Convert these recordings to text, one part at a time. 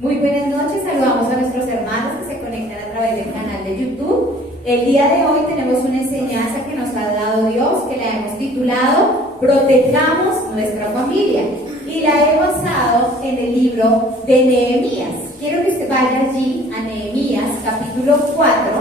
Muy buenas noches, saludamos a nuestros hermanos que se conectan a través del canal de YouTube. El día de hoy tenemos una enseñanza que nos ha dado Dios, que la hemos titulado Protejamos nuestra familia, y la he basado en el libro de Nehemías. Quiero que usted vaya allí a Nehemías capítulo 4.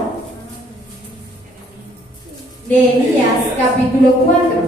Nehemías capítulo 4.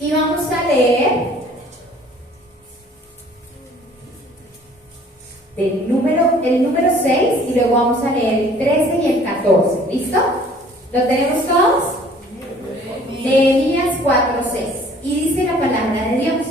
Y vamos a leer el número 6 y luego vamos a leer el 13 y el 14. ¿Listo? ¿Lo tenemos todos? Nehemías 4:6. Y dice la palabra de Dios: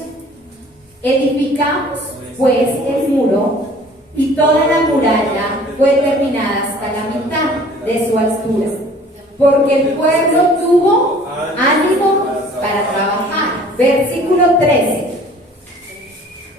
edificamos pues el muro, y toda la muralla fue terminada hasta la mitad de su altura, porque el pueblo tuvo ánimo para trabajar. Versículo 13.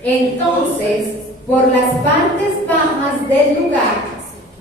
Entonces, por las partes bajas del lugar,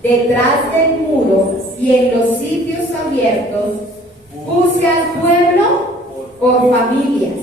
detrás del muro y en los sitios abiertos, puse al pueblo por familias,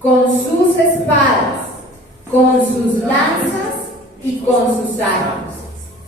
con sus espadas, con sus lanzas y con sus armas.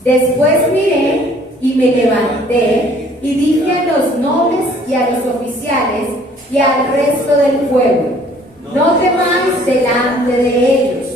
Después miré y me levanté y dije a los nobles y a los oficiales y al resto del pueblo: no temáis delante de ellos.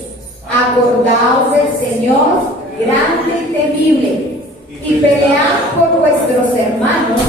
Acordaos del Señor, grande y temible, y pelead por vuestros hermanos,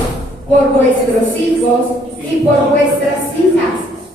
por vuestros hijos y por vuestras hijas,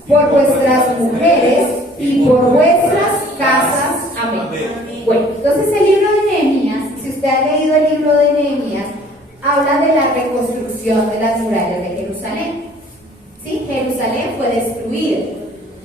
por vuestras mujeres y por vuestras casas. Amén. Bueno, entonces el libro de Nehemías, si usted ha leído el libro de Nehemías, habla de la reconstrucción de las murallas de Jerusalén. ¿Sí? Jerusalén fue destruida,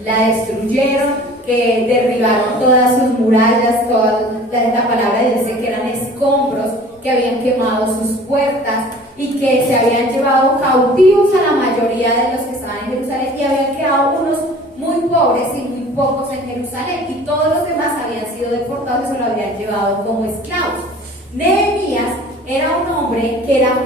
la destruyeron, que derribaron todas sus murallas, toda la palabra dice que eran escombros, que habían quemado sus puertas y que se habían llevado cautivos a la mayoría de los que estaban en Jerusalén, y habían quedado unos muy pobres y muy pocos en Jerusalén, y todos los demás habían sido deportados y se lo habían llevado como esclavos. Nehemías era un hombre que era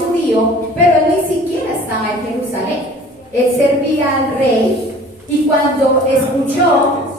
judío, pero él ni siquiera estaba en Jerusalén. Él servía al rey, y cuando escuchó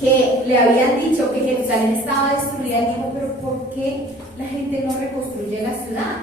que le habían dicho que Jerusalén estaba destruida, él dijo: pero ¿por qué la gente no reconstruye la ciudad?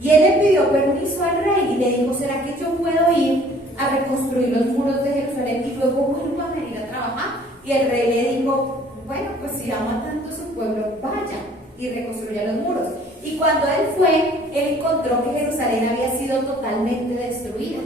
Y él le pidió permiso al rey y le dijo: ¿será que yo puedo ir a reconstruir los muros de Jerusalén y luego vuelvo a venir a trabajar? Y el rey le dijo: bueno, pues si ama tanto su pueblo, vaya y reconstruya los muros. Y cuando él fue, él encontró que Jerusalén había sido totalmente destruida,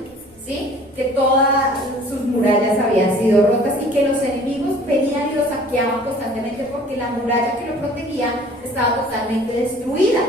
¿sí? Que todas sus murallas habían sido rotas y que los enemigos venían y lo saqueaban constantemente porque la muralla que lo protegía estaba totalmente destruida.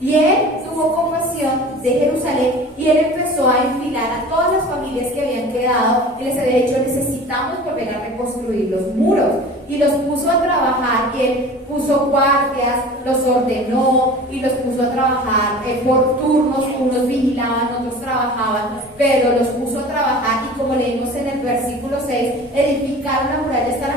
Y él tuvo compasión de Jerusalén y él empezó a enfilar a todas las familias que habían quedado y les había dicho: necesitamos volver a reconstruir los muros. Y los puso a trabajar, y él puso guardias, los ordenó y los puso a trabajar por turnos. Unos vigilaban, otros trabajaban, pero los puso a trabajar, y como leímos en el versículo 6, edificaron la muralla hasta la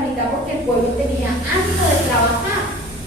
mitad porque el pueblo tenía ánimo de trabajar.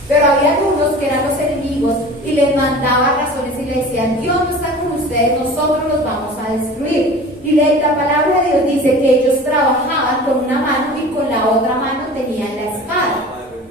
Pero había algunos que eran los enemigos y les mandaba razones y le decían: Dios no está con ustedes, nosotros los vamos a destruir. Y la palabra de Dios dice que ellos trabajaban con una mano y con la otra mano tenían la espada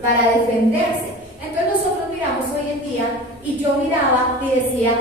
para defenderse. Entonces nosotros miramos hoy en día, y yo miraba y decía: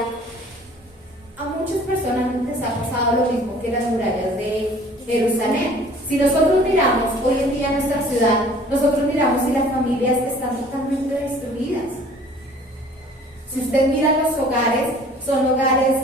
a muchas personas les ha pasado lo mismo que las murallas de Jerusalén. Si nosotros miramos hoy en día nuestra ciudad, nosotros miramos y las familias están totalmente destruidas. Si usted mira los hogares, son hogares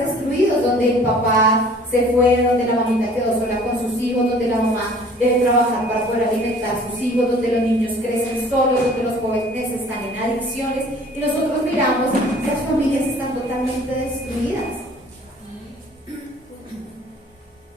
destruidos, donde el papá se fue, donde la mamita quedó sola con sus hijos, donde la mamá debe trabajar para poder alimentar a sus hijos, donde los niños crecen solos, donde los jóvenes están en adicciones, y nosotros miramos, las familias están totalmente destruidas.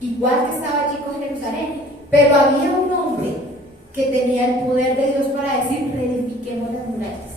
Igual que estaba allí con Jerusalén, pero había un hombre que tenía el poder de Dios para decir: reedifiquemos las murallas,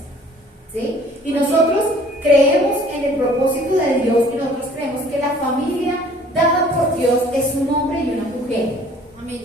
¿sí? Y nosotros creemos en el propósito de Dios, y nosotros creemos que la familia dada por Dios es un hombre y una mujer. Amén.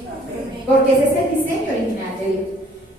Porque ese es el diseño original de Dios.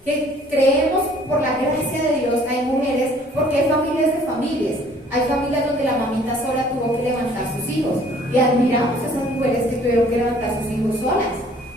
Que creemos por la gracia de Dios hay mujeres, porque hay familias de familias. Hay familias donde la mamita sola tuvo que levantar sus hijos, y admiramos a esas mujeres que tuvieron que levantar sus hijos solas.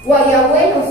O hay abuelos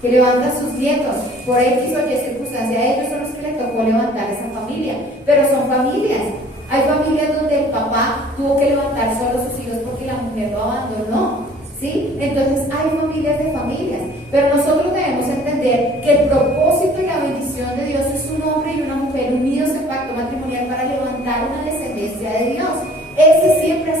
que levantan sus nietos, por X o Y circunstancia, ellos son los que le tocó levantar esa familia, pero son familias. Hay familias donde el papá tuvo que levantar solo sus hijos porque la mujer lo abandonó, ¿sí? Entonces hay familias de familias, pero nosotros debemos entender que el propósito y la bendición de Dios es un hombre y una mujer unidos en pacto matrimonial para levantar una descendencia de Dios. Ese siempre ha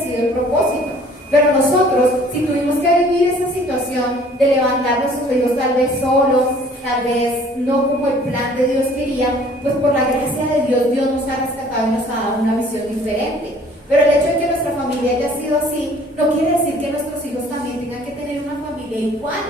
sido el propósito. Pero nosotros, si tuvimos que vivir esa situación de levantar a nuestros hijos tal vez solos, tal vez no como el plan de Dios quería, pues por la gracia de Dios, Dios nos ha rescatado y nos ha dado una visión diferente. Pero el hecho de que nuestra familia haya sido así, no quiere decir que nuestros hijos también tengan que tener una familia igual.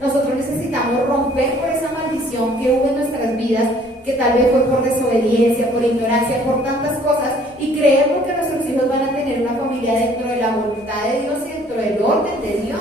Nosotros necesitamos romper por esa maldición que hubo en nuestras vidas, que tal vez fue por desobediencia, por ignorancia, por tantas cosas, y creemos que nuestros hijos van a tener una familia dentro de la voluntad de Dios y dentro del orden de Dios.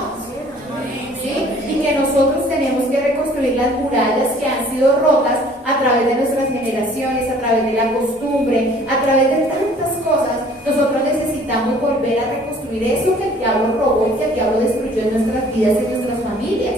¿Sí? Y que nosotros tenemos que reconstruir las murallas que han sido rotas a través de nuestras generaciones, a través de la costumbre, a través de tantas cosas. Nosotros necesitamos volver a reconstruir eso que el diablo robó y que el diablo destruyó en nuestras vidas y en nuestras familias.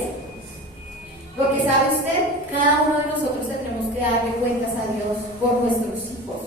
Porque sabe usted, cada uno de nosotros tendremos que darle cuentas a Dios por nuestros hijos.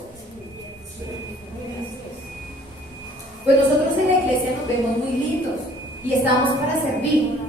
Pues nosotros en la iglesia nos vemos muy lindos y estamos para servir,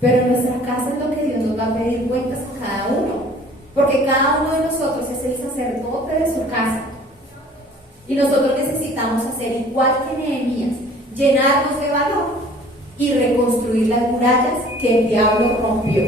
pero en nuestra casa es lo que Dios nos va a pedir cuentas a cada uno, porque cada uno de nosotros es el sacerdote de su casa y nosotros necesitamos hacer igual que Nehemías, llenarnos de valor y reconstruir las murallas que el diablo rompió,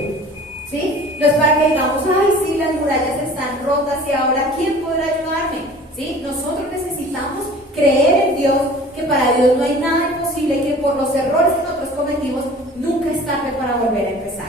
¿sí? No es para que digamos, ay, sí, las murallas están rotas y ahora ¿quién podrá ayudarme? ¿Sí? Nosotros necesitamos creer en Dios, que para Dios no hay nada imposible, que por los errores que nosotros cometimos nunca es tarde para volver a empezar.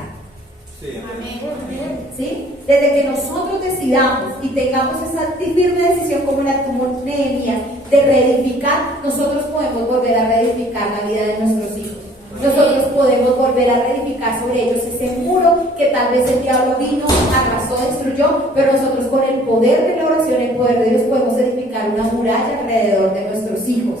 Sí, amén. ¿Sí? Desde que nosotros decidamos y tengamos esa firme decisión como la tuvo Nehemías de reedificar, nosotros podemos volver a reedificar la vida de nuestros hijos. Nosotros podemos volver a reedificar sobre ellos ese muro que tal vez el diablo vino, arrasó, destruyó, pero nosotros con el poder de la oración, el poder de Dios, podemos edificar una muralla alrededor de nuestros hijos.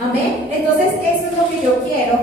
Amén. Entonces eso es lo que yo quiero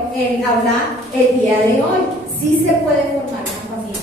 hablar el día de hoy. Sí se puede formar una familia.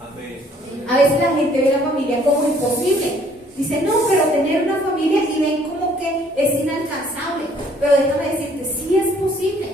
amén. A veces la gente ve la familia como imposible. Dice, no, pero tener una familia, y ven como que es inalcanzable. Pero déjame decirte, sí es posible.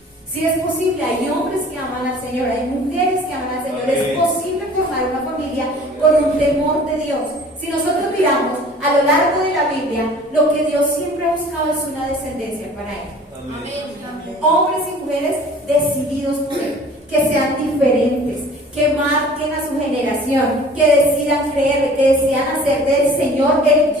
Sí es posible. Hay hombres que aman al Señor, hay mujeres que aman al Señor. Amén. Es posible formar una familia con un temor de Dios. Si nosotros miramos a lo largo de la Biblia, lo que Dios siempre ha buscado es una descendencia para Él. Amén. Hombres y mujeres decididos por Él, que sean diferentes, que marquen a su generación, que decidan creer, que decidan hacer del Señor el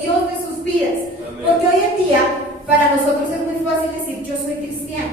Dios de sus vidas. Amén. Porque hoy en día, para nosotros es muy fácil decir, yo soy cristiano,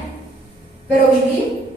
pero vivir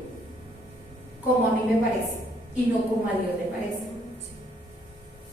como a mí me parece y no como a Dios le parece.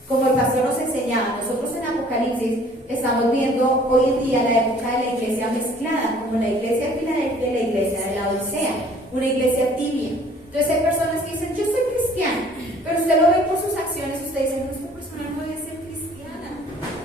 Como el pastor nos enseñaba, nosotros en Apocalipsis estamos viendo hoy en día la época de la iglesia mezclada, como la iglesia de Filadelfia y la iglesia de Laodicea, una iglesia tibia. Entonces hay personas que dicen, yo soy cristiana, pero usted lo ve por sus acciones, usted dice, no, esta persona no debe ser cristiana,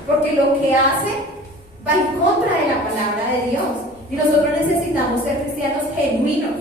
porque lo que hace va en contra de la palabra de Dios. Y nosotros necesitamos ser cristianos genuinos,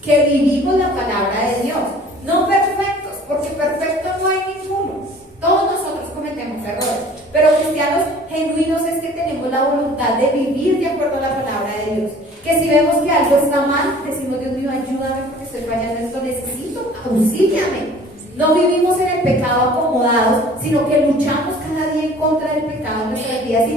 que vivimos la palabra de Dios, no perfectos, porque perfectos no hay ninguno. Todos nosotros cometemos errores, pero cristianos genuinos es que tenemos la voluntad de vivir de acuerdo a la palabra de Dios. Que si vemos que algo está mal, decimos, Dios mío, ayúdame porque estoy fallando en esto, necesito, auxíliame. No vivimos en el pecado acomodados, sino que luchamos cada día en contra del pecado en nuestras vidas y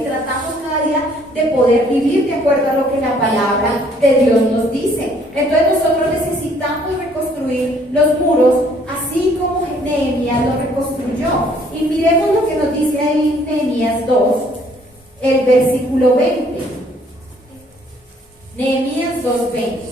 tratamos cada día de poder vivir de acuerdo a lo que la palabra de Dios nos dice. Entonces nosotros necesitamos reconstruir los muros, así como Nehemías lo reconstruyó. Y miremos lo que nos dice ahí Nehemías 2, el versículo 20. Nehemías 2:20.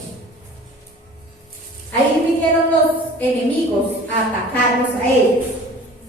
Ahí vinieron los enemigos a atacarlos a ellos.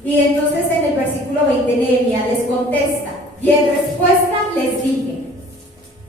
Y entonces en el versículo 20 Nehemías les contesta, y en respuesta les dije,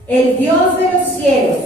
el Dios de los cielos,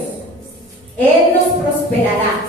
Él nos prosperará,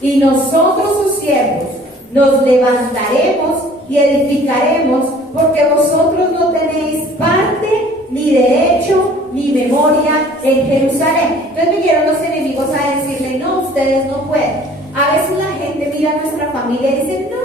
y nosotros sus siervos nos levantaremos y edificaremos, porque vosotros no tenéis parte, ni derecho, ni memoria en Jerusalén. Entonces vinieron los enemigos a decirle, no, ustedes no pueden. A veces la gente mira a nuestra familia y dice, no,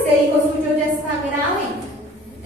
ese hijo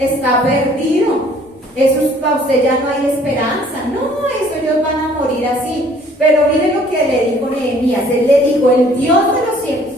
está perdido. Eso para usted ya no hay esperanza. No, eso ellos van a morir así. Pero miren lo que le dijo Nehemías. Él le dijo: el Dios de los cielos,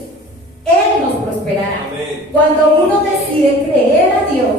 Él nos prosperará. Amén. Cuando uno decide creer a Dios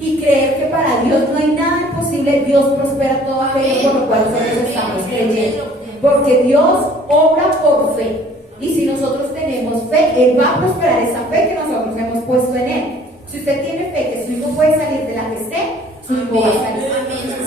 y creer que para Dios no hay nada imposible, Dios prospera todo aquello por lo cual nosotros estamos creyendo. Porque Dios obra por fe. Y si nosotros tenemos fe, Él va a prosperar esa fe que nosotros hemos puesto en Él. Si usted tiene fe que su hijo puede salir de la que esté, su hijo va a salir.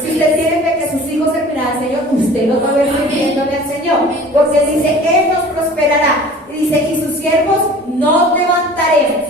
Si usted tiene fe que sus hijos servirán al Señor, usted los va a ver sirviéndole al Señor. Porque Él dice: Él nos prosperará. Y dice: y sus siervos nos levantaremos.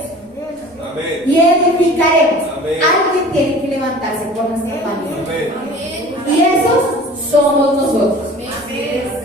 Amén. Y edificaremos. Amén. Alguien tiene que levantarse por nuestra familia. Amén. Y esos somos nosotros.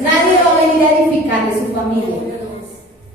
Nadie va a venir a edificarle su familia,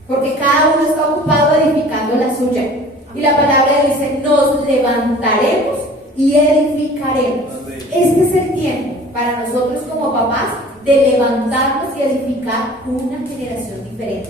porque cada uno está ocupado edificando la suya. Y la palabra dice: nos levantaremos y edificaremos. Este es el tiempo para nosotros como papás de levantarnos y edificar una generación diferente.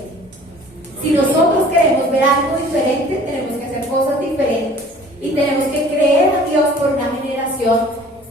Si nosotros queremos ver algo diferente, tenemos que hacer cosas diferentes. Y tenemos que creer a Dios por una generación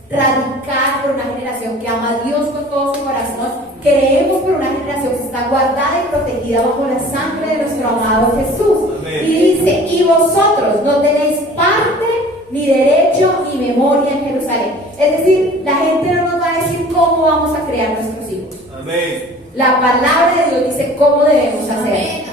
radical, por una generación que ama a Dios con todo su corazón. Creemos por una generación que está guardada y protegida bajo la sangre de nuestro amado Jesús. Amén. Y dice: y vosotros no tenéis parte, ni derecho, ni memoria en Jerusalén. Es decir, la gente no nos va a decir cómo vamos a criar nuestros hijos. Amén. La palabra de Dios dice cómo debemos hacer.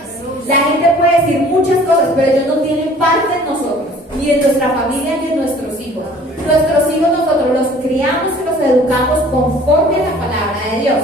La gente puede decir muchas cosas, pero ellos no tienen parte en nosotros, ni en nuestra familia, ni en nuestros hijos. Nuestros hijos nosotros los criamos y los educamos conforme a la palabra de Dios.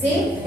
¿Sí?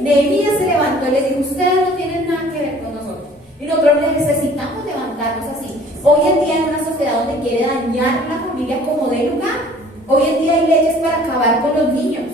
Nehemías se levantó y le dijo: ustedes no tienen nada que ver con nosotros. Y nosotros necesitamos levantarnos así. Hoy en día, en una sociedad donde quiere dañar la familia como de lugar, hoy en día hay leyes para acabar con los niños,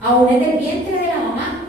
aún en el vientre de la mamá.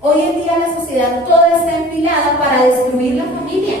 Hoy en día la sociedad toda está enfilada para destruir la familia.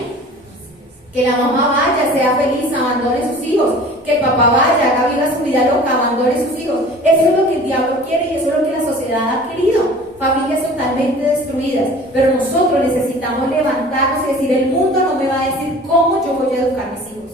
Que la mamá vaya, sea feliz, abandone sus hijos. Que el papá vaya, haga viva su vida loca, abandone sus hijos. Eso es lo que el diablo quiere y eso es lo que la sociedad ha querido. Familias totalmente destruidas. Pero nosotros necesitamos levantarnos y decir: el mundo no me va a decir cómo yo voy a educar a mis hijos.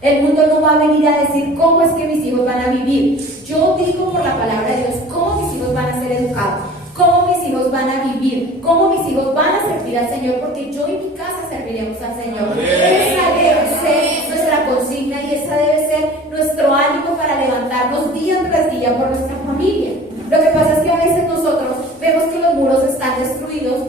El mundo no va a venir a decir cómo es que mis hijos van a vivir. Yo digo por la palabra de Dios cómo mis hijos van a ser educados, cómo mis hijos van a vivir, cómo mis hijos van a servir al Señor, porque yo y mi casa serviremos al Señor. Esa debe ser nuestra consigna y esa debe ser nuestro ánimo para levantarnos día tras día por nuestra familia. Lo que pasa es que a veces nosotros vemos que los muros están destruidos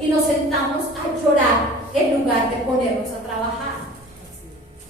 y nos sentamos a llorar en lugar de ponernos a trabajar.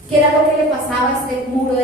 ¿Qué era lo que le pasaba a este muro?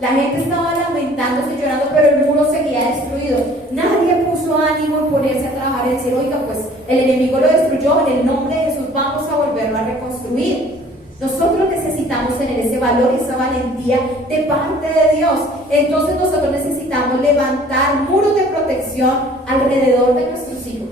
La gente estaba lamentándose y llorando, pero el muro seguía destruido. Nadie puso ánimo en ponerse a trabajar y decir: oiga, pues el enemigo lo destruyó, en el nombre de Jesús vamos a volverlo a reconstruir. Nosotros necesitamos tener ese valor y esa valentía de parte de Dios. Entonces nosotros necesitamos levantar muros de protección alrededor de nuestros hijos.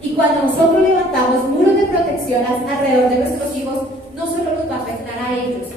Y cuando nosotros levantamos muros de protección alrededor de nuestros hijos, no solo nos va a afectar a ellos,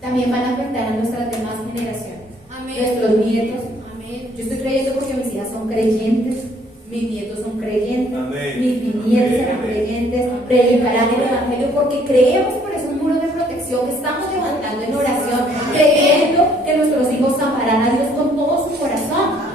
también van a afectar a nuestras demás generaciones. Amén. Nuestros nietos. Amén. Yo estoy creyendo porque mis hijas son creyentes, mis nietos son creyentes, Amén. mis bisnietos Amén. serán creyentes, predicarán el evangelio, porque creemos por esos muros de protección que estamos levantando en oración, creyendo que nuestros hijos amarán a Dios con todo su corazón.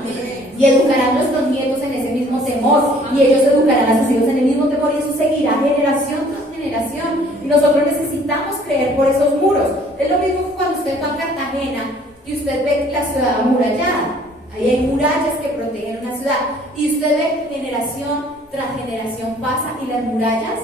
Y educarán a nuestros nietos en ese mismo temor, y ellos educarán a sus hijos en el mismo temor, y eso seguirá generación tras generación. Y nosotros necesitamos creer por esos muros. Es lo mismo que cuando usted va a Cartagena y usted ve la ciudad amurallada. Ahí hay murallas que protegen una ciudad, y usted ve generación tras generación pasa y las murallas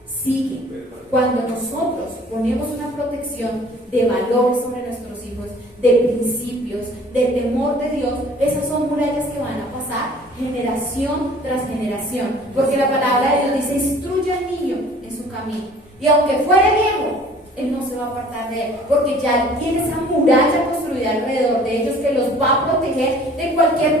siguen. Cuando nosotros ponemos una protección de valores sobre nuestros hijos, de principios, de temor de Dios, esas son murallas que van a pasar generación tras generación, porque la palabra de Dios dice: instruye al niño en su camino, y aunque fuere viejo, él no se va a apartar de él, porque ya tiene esa muralla construida alrededor de ellos que los va a proteger de cualquier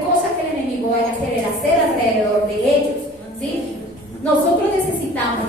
cosa que el enemigo vaya a querer hacer alrededor de ellos, ¿sí? Nosotros necesitamos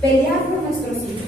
pelear por nuestros hijos.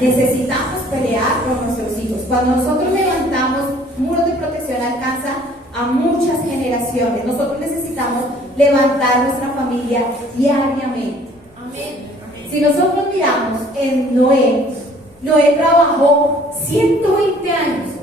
Necesitamos pelear por nuestros hijos. Cuando nosotros levantamos muros de protección, alcanza a muchas generaciones. Nosotros necesitamos levantar nuestra familia diariamente. Amén. Si nosotros miramos en Noé, Noé trabajó 120 años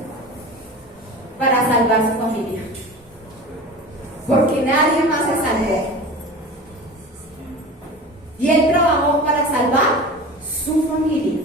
para salvar su familia, porque nadie más se salvó. Y él trabajó para salvar su familia.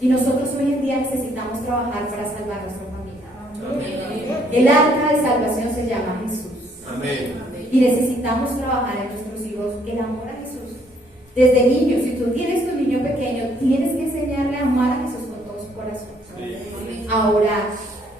Y nosotros hoy en día necesitamos trabajar para salvar nuestra familia. El arca de salvación se llama Jesús. Amén. Y necesitamos trabajar en nuestros hijos el amor a Jesús. Desde niños, si tú tienes tu niño pequeño, tienes que enseñarle a amar a Jesús con todo su corazón. A orar,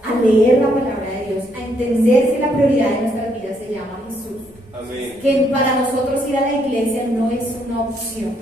a leer la palabra de Dios, a entender que la prioridad de nuestras vidas se llama Jesús. Amén. Que para nosotros ir a la iglesia no es una opción.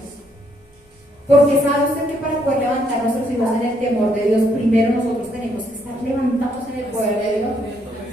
Porque sabe usted que para poder levantar a nuestros hijos en el temor de Dios, primero nosotros tenemos que estar levantados en el poder de Dios.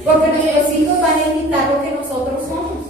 Porque nuestros hijos van a imitar lo que nosotros somos.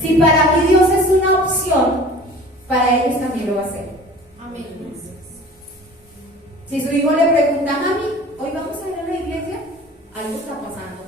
Si para mí Dios es una opción, para ellos también lo va a hacer. Si su hijo le pregunta a mí, hoy vamos a ir a la iglesia, algo está pasando.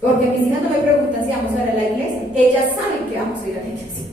Porque mis hijas no me preguntan si vamos a ir a la iglesia, ellas saben que vamos a ir a la iglesia.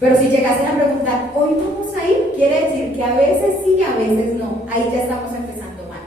Pero si llegasen a preguntar, hoy vamos a ir, quiere decir que a veces sí y a veces no. Ahí ya estamos empezando mal.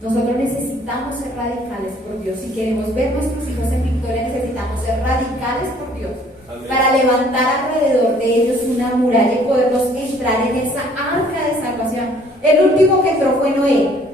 Nosotros necesitamos ser radicales por Dios. Si queremos ver nuestros hijos en victoria, necesitamos ser radicales por Dios. Amén. Para levantar alrededor de ellos una muralla y poderlos entrar en esa arca de salvación. El último que entró fue Noé.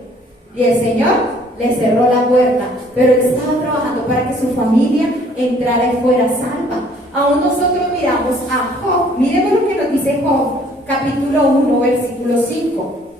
Y el Señor le cerró la puerta. Pero él estaba trabajando para que su familia entrara y fuera salva. Aún nosotros miramos a Job. Miremos lo que nos dice Job, capítulo 1, versículo 5.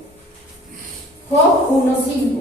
Job 1:5.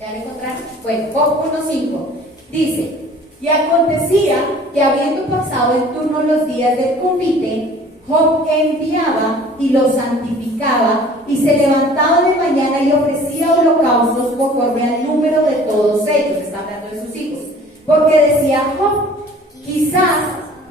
¿Ya lo encontraron? Pues Job 1:5 dice: y acontecía que habiendo pasado el turno los días del convite, Job enviaba y los santificaba y se levantaba de mañana y ofrecía holocaustos conforme al número de todos ellos. Está hablando de sus hijos, porque decía Job: quizás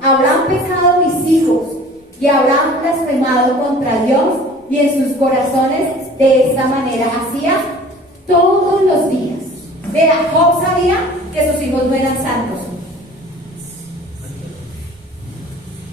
habrán pecado mis hijos y habrán blasfemado contra Dios, y en sus corazones de esta manera hacía todos los días. Vea, Job sabía que sus hijos no eran santos,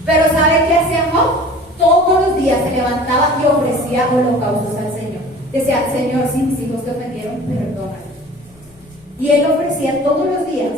pero ¿sabe qué hacía Job? Todos los días se levantaba y ofrecía holocaustos al Señor. Decía: Señor, si mis hijos te ofendieron, perdónalos. Y él ofrecía todos los días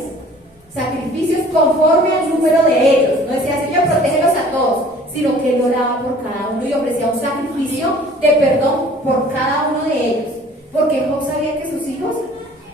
sacrificios conforme al número de ellos. No decía: Señor, protégelos a todos, sino que él oraba por cada uno y ofrecía un sacrificio de perdón por cada uno de ellos. Porque Job sabía que sus hijos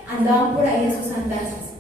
andaban por ahí en sus andanzas,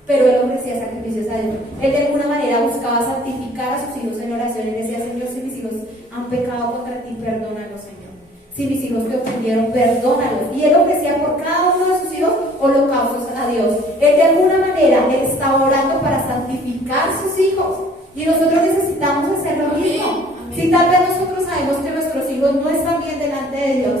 pero él ofrecía sacrificios a Dios. Él de alguna manera buscaba santificar a sus hijos en oración y decía: Señor, si mis hijos han pecado contra ti, perdónalos, Señor. Si mis hijos te ofendieron, perdónalos. Y él ofrecía por cada uno de sus hijos holocaustos a Dios. Él de alguna manera, él estaba orando para santificar a sus hijos. Y nosotros necesitamos hacer lo mismo. Si tal vez nosotros sabemos que nuestros hijos no están bien delante de Dios,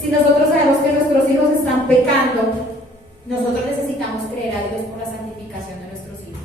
si nosotros sabemos que nuestros hijos están pecando, nosotros necesitamos creer a Dios por la santificación de nuestros hijos.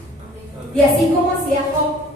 Y así como hacía Job,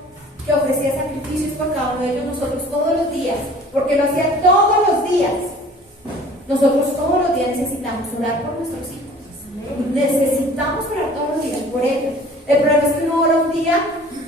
que ofrecía sacrificios por cada uno de ellos, nosotros todos los días, porque lo hacía todos los días, nosotros todos los días necesitamos orar por nuestros hijos. Necesitamos orar todos los días por ellos. El problema es que uno ora un día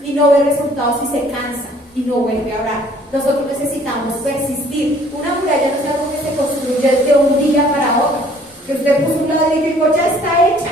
y no ve resultados y se cansa y no vuelve a orar. Nosotros necesitamos persistir. Una muralla no es algo que se construye de un día para otro, que usted puso un ladrillo y dijo: ya está hecha.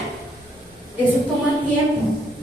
Eso toma tiempo.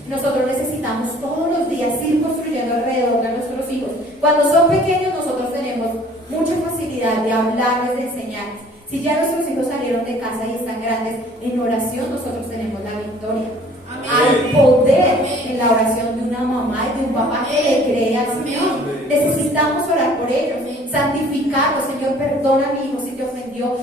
Nosotros necesitamos todos los días ir construyendo alrededor de nuestros hijos. Cuando son pequeños, nosotros tenemos mucha facilidad de hablarles, de enseñarles. Si ya nuestros hijos salieron de casa y están grandes, en oración nosotros tenemos la victoria. Amén. Hay poder en la oración de una mamá y de un papá que le cree al Señor. Necesitamos orar por ellos, santificarlo. Señor, perdona a mi hijo si te ofendió,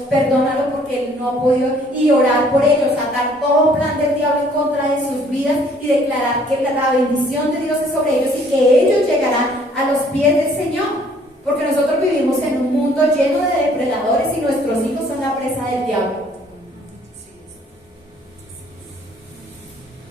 perdónalo porque él no ha podido, y orar por ellos, atar todo plan del diablo en contra de sus vidas y declarar que la bendición de Dios es sobre ellos y que ellos llegarán a los pies del Señor. Porque nosotros vivimos en un mundo lleno de depredadores y nuestros hijos son la presa del diablo.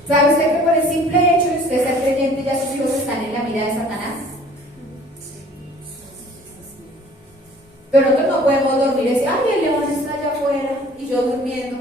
¿Sabe usted que por el simple hecho de usted ser creyente ya sus hijos están en la mira de Satanás? Pero nosotros no podemos dormir y decir, ay, el león está allá afuera y yo durmiendo.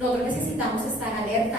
Nosotros necesitamos estar alerta.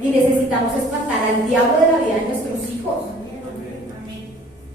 Y necesitamos espantar al diablo de la vida de nuestros hijos.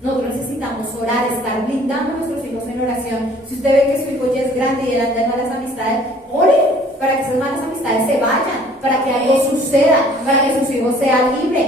Nosotros necesitamos orar, estar blindando a nuestros hijos en oración. Si usted ve que su hijo ya es grande y él anda en malas amistades, ore para que esas malas amistades se vayan, para que algo suceda, para que sus hijos sean libres.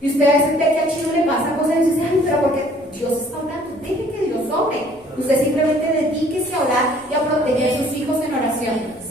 Y usted a veces ve que al chino le pasa cosas y dice, ay, pero porque Dios está hablando, deje que Dios obre. Usted simplemente dedíquese a orar y a proteger a sus hijos en oración.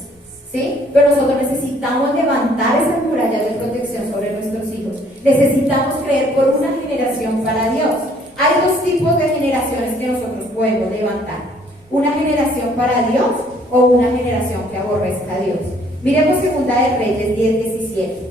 ¿Sí? Pero nosotros necesitamos levantar esas murallas de protección sobre nuestros hijos. Necesitamos creer por una generación para Dios. Hay dos tipos de generaciones que nosotros podemos levantar. Una generación para Dios o una generación que aborrezca a Dios. Miremos Segunda de Reyes 10:17.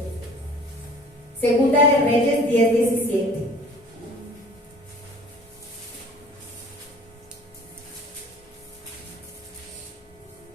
Segunda de Reyes 10:17.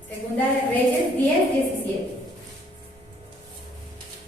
Segunda de Reyes 10:17.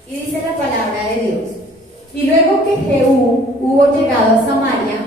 Y dice la palabra de Dios. Y luego que Jehú hubo llegado a Samaria,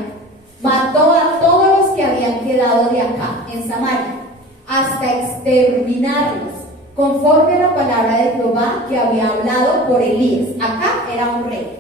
mató a todos los que habían quedado de acá en Samaria, hasta exterminarlos, conforme a la palabra de Jehová que había hablado por Elías. Acá era un rey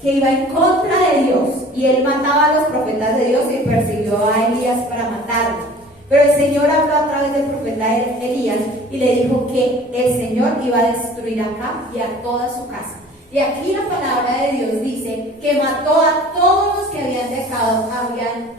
que iba en contra de Dios, y él mataba a los profetas de Dios y persiguió a Elías para matarlo. Pero el Señor habló a través del profeta Elías y le dijo que el Señor iba a destruir a Acab y a toda su casa. Y aquí la palabra de Dios dice que mató a todos los que habían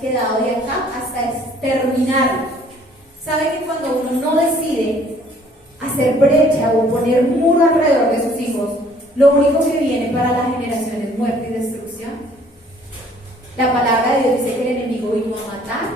quedado de Acab hasta exterminarlos. ¿Sabe que cuando uno no decide hacer brecha o poner muro alrededor de sus hijos, lo único que viene para la generación es muerte y destrucción? La palabra de Dios dice que el enemigo vino a matar,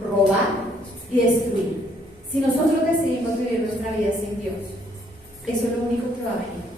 robar y destruir. Si nosotros decidimos vivir nuestra vida sin Dios, eso es lo único que va a venir.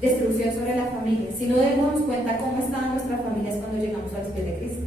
Destrucción sobre la familia. Si no demos cuenta cómo estaban nuestras familias cuando llegamos a los pies de Cristo.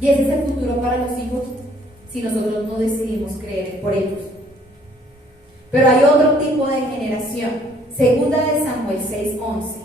Y ese es el futuro para los hijos si nosotros no decidimos creer por ellos. Pero hay otro tipo de generación. Segunda de Samuel 6:11.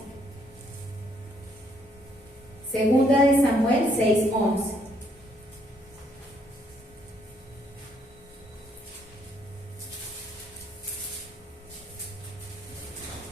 Segunda de Samuel 6:11.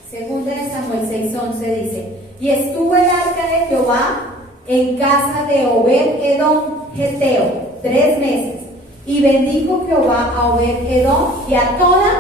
Segunda de Samuel 6:11 dice: y estuvo el arca de Jehová en casa de Obed-edom Geteo 3 meses, y bendijo Jehová a Obed-edom y a toda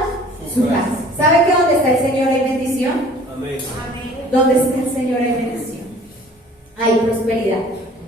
su casa. ¿Sabe que donde está el Señor hay bendición? Amén. Donde está el Señor hay bendición, hay prosperidad,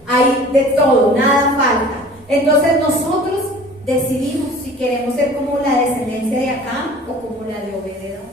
hay de todo, nada falta. Entonces nosotros decidimos si queremos ser como la descendencia de Acab o como la de Obed-edom.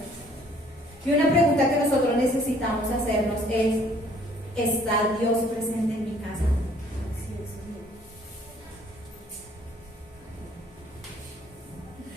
Y una pregunta que nosotros necesitamos hacernos es: ¿está Dios presente en mi casa?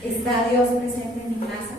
¿Está Dios presente en mi casa?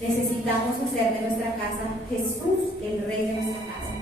Necesitamos hacer de nuestra casa Jesús el Rey de nuestra casa,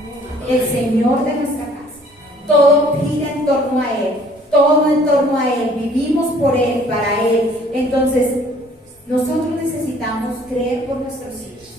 el Señor de nuestra casa. Todo gira en torno a Él, todo en torno a Él, vivimos por Él, para Él. Entonces nosotros necesitamos creer por nuestros hijos.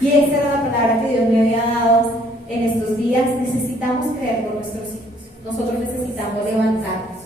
Y esta era la palabra que Dios me había dado en estos días. Necesitamos creer por nuestros hijos. Nosotros necesitamos levantarnos.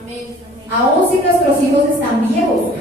Amén. Aún si nuestros hijos están viejos,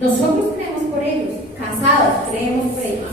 nosotros creemos por ellos. Casados, creemos por ellos.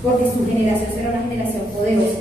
Porque su generación será una generación poderosa.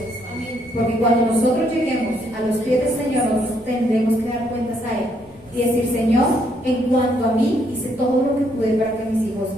Porque cuando nosotros lleguemos a los pies del Señor, nosotros tendremos que dar cuentas a Él y decir: Señor, en cuanto a mí, hice todo lo que pude para que mis hijos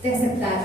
te aceptaran.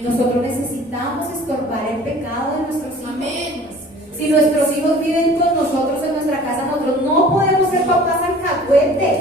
Nosotros necesitamos estorbar el pecado de nuestros hijos. Amén. Si nuestros hijos viven con nosotros en nuestra casa, nosotros no podemos ser papás alcahuetes.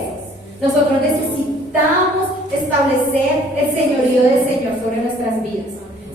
Nosotros necesitamos establecer el señorío del Señor sobre nuestras vidas.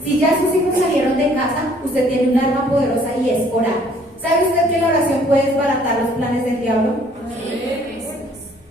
Si ya sus hijos salieron de casa, usted tiene un arma poderosa y es orar. ¿Sabe usted que la oración puede desbaratar los planes del diablo?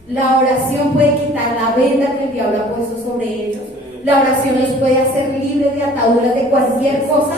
La oración puede quitar la venda que el diablo ha puesto sobre ellos. La oración los puede hacer libres de ataduras de cualquier cosa.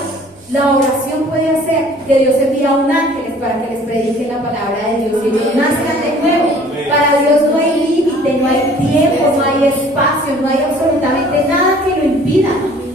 La oración puede hacer que Dios envíe a un ángel para que les predique la palabra de Dios y ellos nazcan de nuevo. Para Dios no hay límite, no hay tiempo, no hay espacio, no hay absolutamente nada que lo impida.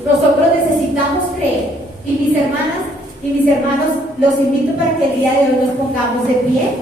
Nosotros necesitamos creer. Y mis hermanas, Y mis hermanos, los invito para que el día de hoy nos pongamos de pie.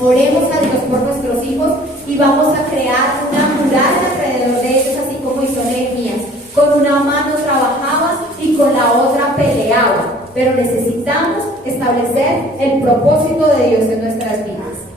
Oremos a Dios por nuestros hijos y vamos a crear una muralla alrededor de ellos, así como hizo Nehemías. Con una mano trabajabas y con la otra peleabas. Pero necesitamos establecer el propósito de Dios en nuestras vidas.